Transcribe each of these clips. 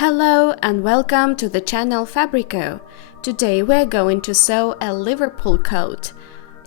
Hello and welcome to the channel Fabrico. Today we're going to sew a Liverpool coat.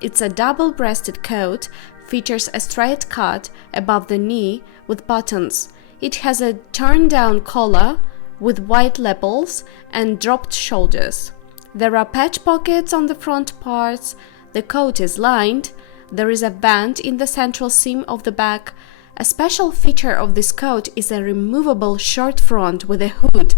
It's a double-breasted coat, features a straight cut above the knee with buttons. It has a turned-down collar with white lapels and dropped shoulders. There are patch pockets on the front parts, the coat is lined, there is a band in the central seam of the back. A special feature of this coat is a removable short front with a hood.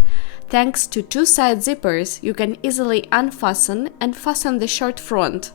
Thanks to two side zippers, you can easily unfasten and fasten the short front.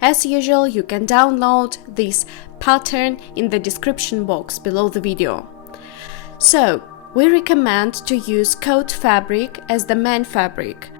As usual, you can download this pattern in the description box below the video. So, we recommend to use coat fabric as the main fabric.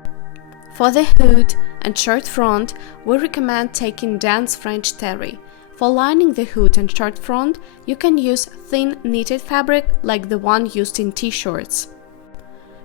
For the hood and short front, we recommend taking dense French terry. For lining the hood and short front, you can use thin knitted fabric like the one used in t-shirts.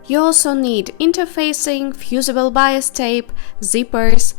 You also need interfacing, fusible bias tape, zippers,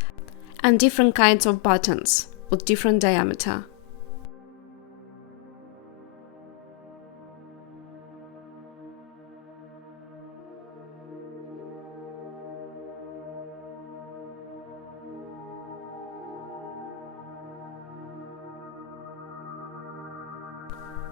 and different kinds of buttons with different diameter.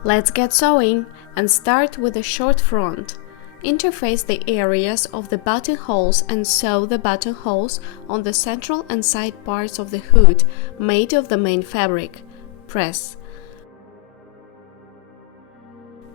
Let's get sewing and start with the short front. Interface the areas of the buttonholes and sew the buttonholes on the central and side parts of the hood made of the main fabric. Press.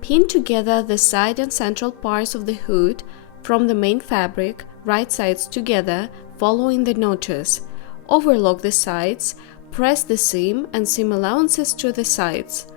Pin together the side and central parts of the hood from the main fabric, right sides together, following the notches. Overlock the sides, press the seam and seam allowances to the sides.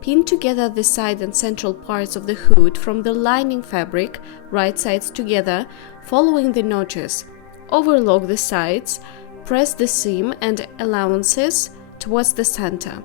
Pin together the side and central parts of the hood from the lining fabric, right sides together, following the notches. Overlock the sides, press the seam and allowances towards the center.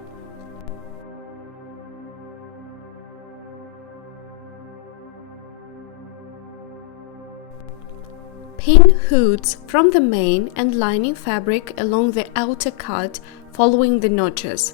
Pin hoods from the main and lining fabric along the outer cut, following the notches.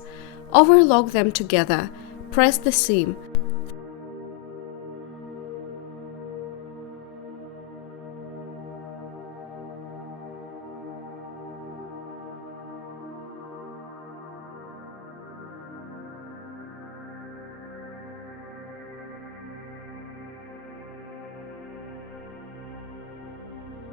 Overlock them together. Press the seam.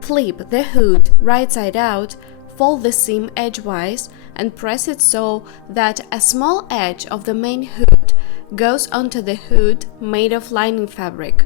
Flip the hood right side out. Fold the seam edgewise and press it so that a small edge of the main hood goes onto the hood made of lining fabric.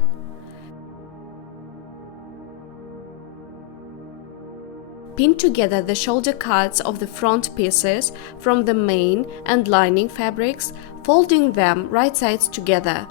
Pin together the shoulder cuts of the front pieces from the main and lining fabrics, folding them right sides together.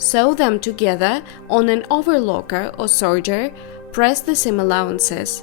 Sew them together on an overlocker or serger, press the seam allowances.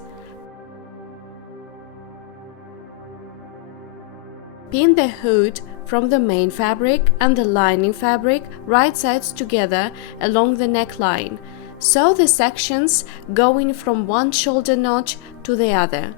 Pin the hood from the main fabric and the lining fabric right sides together along the neckline. Sew the sections going from one shoulder notch to the other.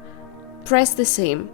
Press the seam.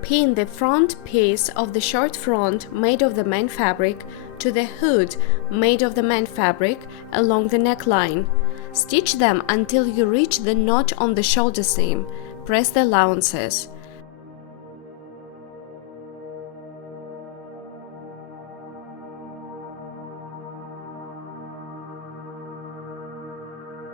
Pin the front piece of the short front made of the main fabric to the hood made of the main fabric along the neckline. Stitch them until you reach the notch on the shoulder seam. Press the allowances.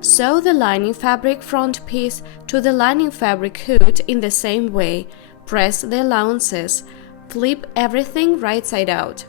Sew the lining fabric front piece to the lining fabric hood in the same way. Press the allowances. Flip everything right side out.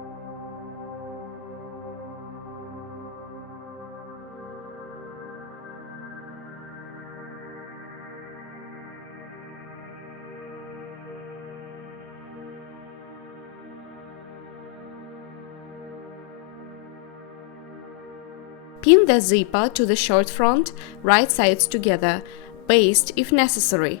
Pin the zipper to the short front, right sides together, baste if necessary.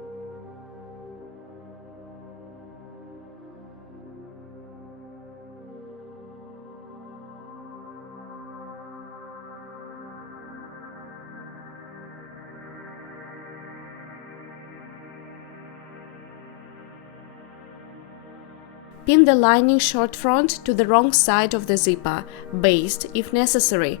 Pin the lining short front to the wrong side of the zipper, baste if necessary.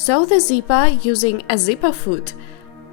Sew the zipper using a zipper foot.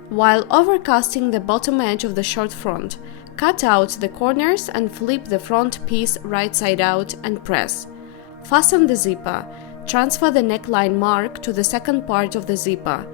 While overcasting the bottom edge of the short front, cut out the corners and flip the front piece right side out and press. Fasten the zipper. Transfer the neckline mark to the second part of the zipper.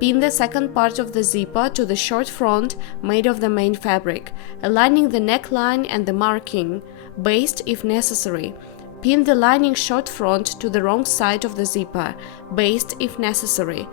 Pin the second part of the zipper to the short front made of the main fabric, aligning the neckline and the marking. Baste if necessary. Pin the lining short front to the wrong side of the zipper, baste if necessary.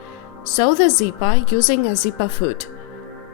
Sew the zipper using a zipper foot.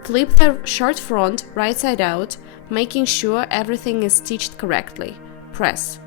Flip the short front right side out, making sure everything is stitched correctly. Press.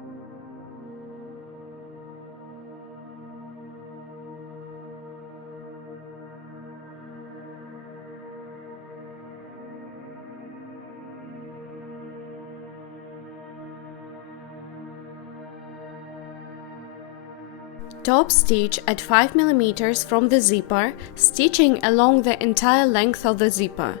Top stitch at 5 mm from the zipper, stitching along the entire length of the zipper.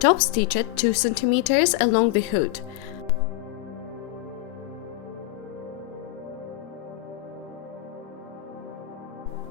Top stitch at 2 cm along the hood.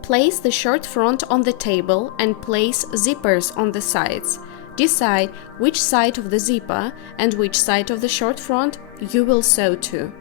Place the short front on the table and place zippers on the sides. Decide which side of the zipper and which side of the short front you will sew to.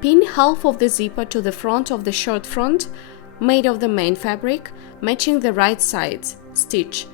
Pin half of the zipper to the front of the short front, made of the main fabric, matching the right sides. Stitch.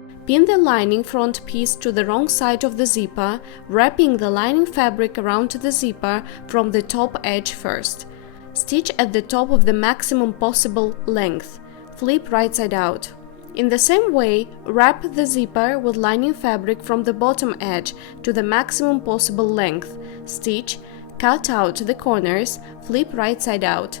Pin the lining front piece to the wrong side of the zipper, wrapping the lining fabric around the zipper from the top edge first. Stitch at the top of the maximum possible length. Flip right side out. In the same way, wrap the zipper with lining fabric from the bottom edge to the maximum possible length. Stitch, Cut out the corners, flip right side out,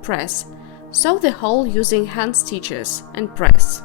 press. Sew the hole using hand stitches and press.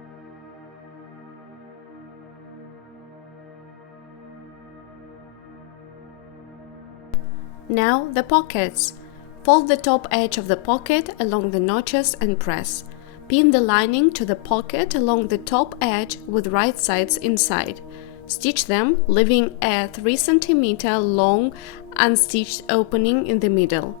Now the pockets. Fold the top edge of the pocket along the notches and press. Pin the lining to the pocket along the top edge with right sides inside. Stitch them, leaving a 3 cm long unstitched opening in the middle.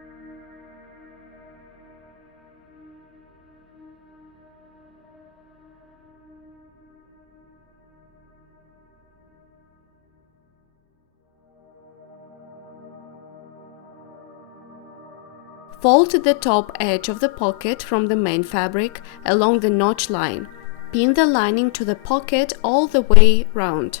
Fold the top edge of the pocket from the main fabric along the notch line. Pin the lining to the pocket all the way round.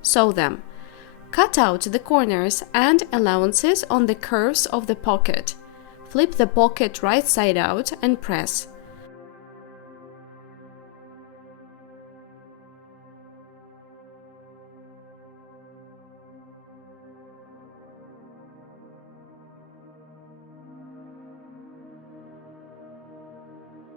Sew them. Cut out the corners and allowances on the curves of the pocket. Flip the pocket right side out and press.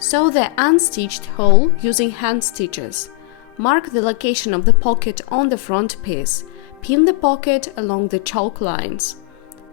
Sew the unstitched hole using hand stitches. Mark the location of the pocket on the front piece. Pin the pocket along the chalk lines.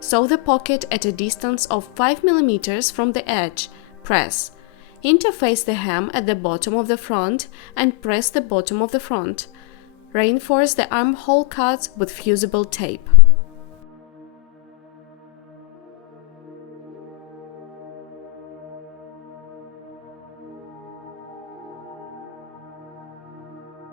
Sew the pocket at a distance of 5 mm from the edge. Press. Interface the hem at the bottom of the front and press the bottom of the front. Reinforce the armhole cuts with fusible tape.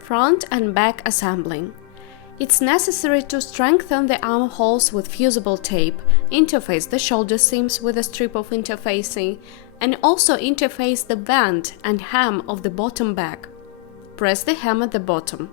Front and back assembling. It's necessary to strengthen the armholes with fusible tape, interface the shoulder seams with a strip of interfacing, and also interface the band and hem of the bottom back. Press the hem at the bottom.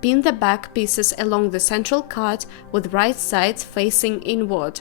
Pin the back pieces along the central cut with right sides facing inward.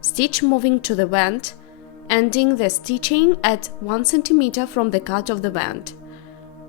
Stitch moving to the band, ending the stitching at 1 cm from the cut of the band.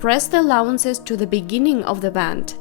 Press the allowances to the beginning of the band.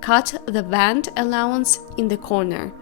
Cut the band allowance in the corner.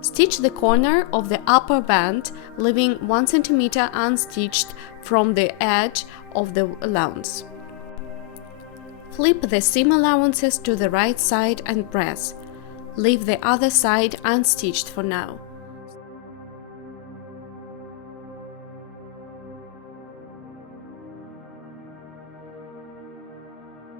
Stitch the corner of the upper band, leaving 1 cm unstitched from the edge of the allowance. Flip the seam allowances to the right side and press. Leave the other side unstitched for now.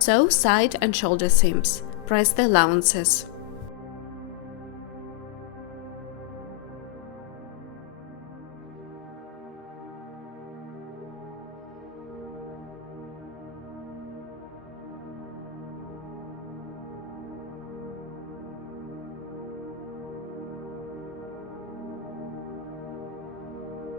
Sew side and shoulder seams. Press the allowances.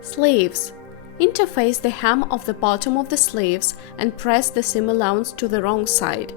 Sleeves. Interface the hem of the bottom of the sleeves and press the seam allowance to the wrong side.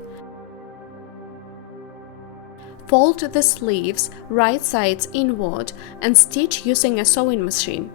Fold the sleeves right sides inward and stitch using a sewing machine.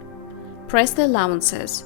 Press the allowances.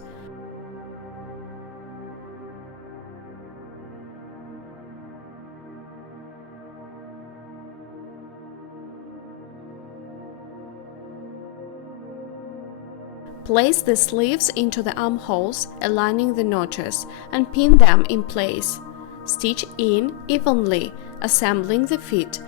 Place the sleeves into the armholes, aligning the notches, and pin them in place. Stitch in evenly, assembling the fit.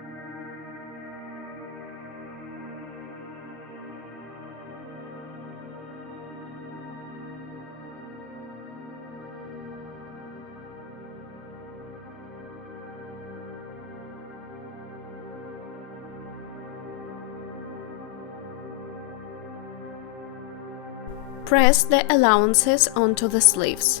Press the allowances onto the sleeves.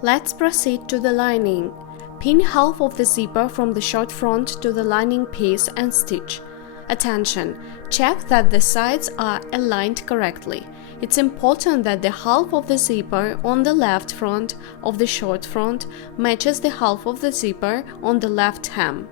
Let's proceed to the lining. Pin half of the zipper from the short front to the lining piece and stitch. Attention! Check that the sides are aligned correctly. It's important that the half of the zipper on the left front of the short front matches the half of the zipper on the left hem.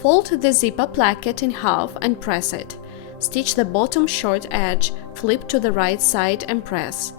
Fold the zipper placket in half and press it. Stitch the bottom short edge, flip to the right side and press.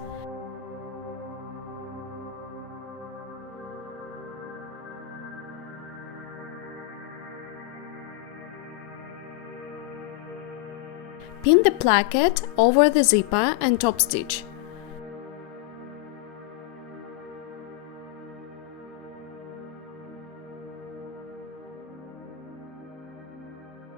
Pin the placket over the zipper and top stitch.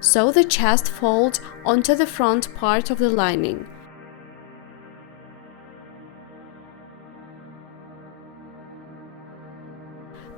Sew the chest fold onto the front part of the lining.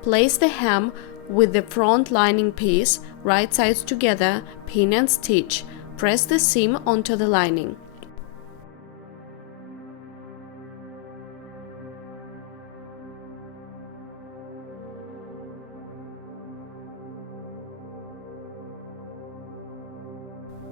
Place the hem with the front lining piece, right sides together, pin and stitch. Press the seam onto the lining.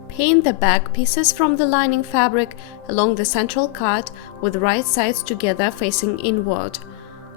Pin the back pieces from the lining fabric along the central cut with right sides together facing inward.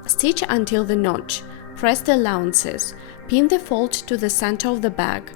Stitch until the notch. Press the allowances. Pin the fold to the center of the bag.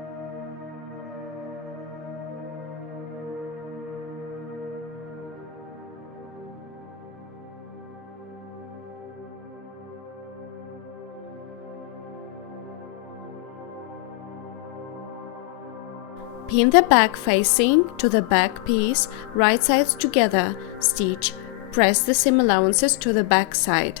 Pin the back facing to the back piece, right sides together, stitch, press the seam allowances to the back side.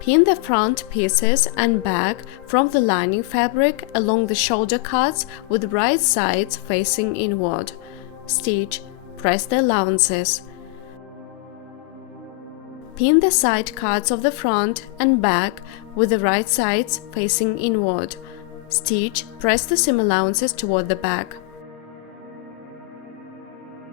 Pin the front pieces and back from the lining fabric along the shoulder cuts with right sides facing inward. Stitch, press the allowances. Pin the side cuts of the front and back with the right sides facing inward. Stitch, press the seam allowances toward the back.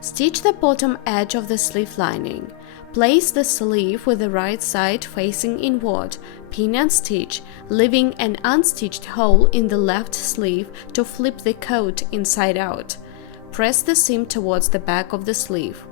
Stitch the bottom edge of the sleeve lining. Place the sleeve with the right side facing inward, pin and stitch, leaving an unstitched hole in the left sleeve to flip the coat inside out. Press the seam towards the back of the sleeve.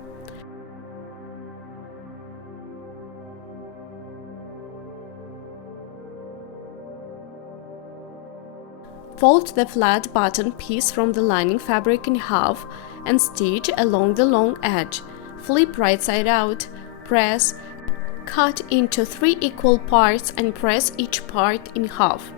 Fold the flat button piece from the lining fabric in half and stitch along the long edge. Flip right side out, press, cut into 3 equal parts and press each part in half.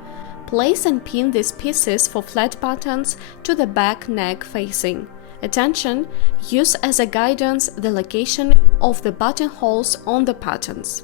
Place and pin these pieces for flat buttons to the back neck facing. Attention! Use as a guidance the location of the buttonholes on the patterns.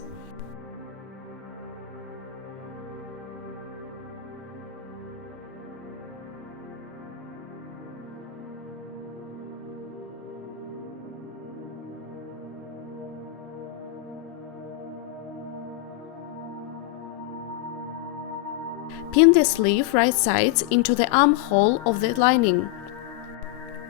Pin the sleeve right sides into the armhole of the lining.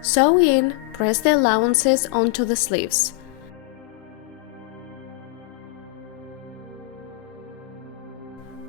Sew in, press the allowances onto the sleeves.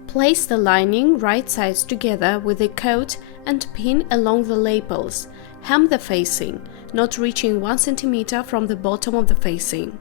Place the lining right sides together with the coat and pin along the lapels. Hem the facing, not reaching 1 cm from the bottom of the facing.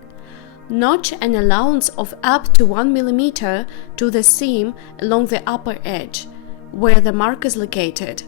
Notch an allowance of up to 1 mm to the seam along the upper edge, where the mark is located.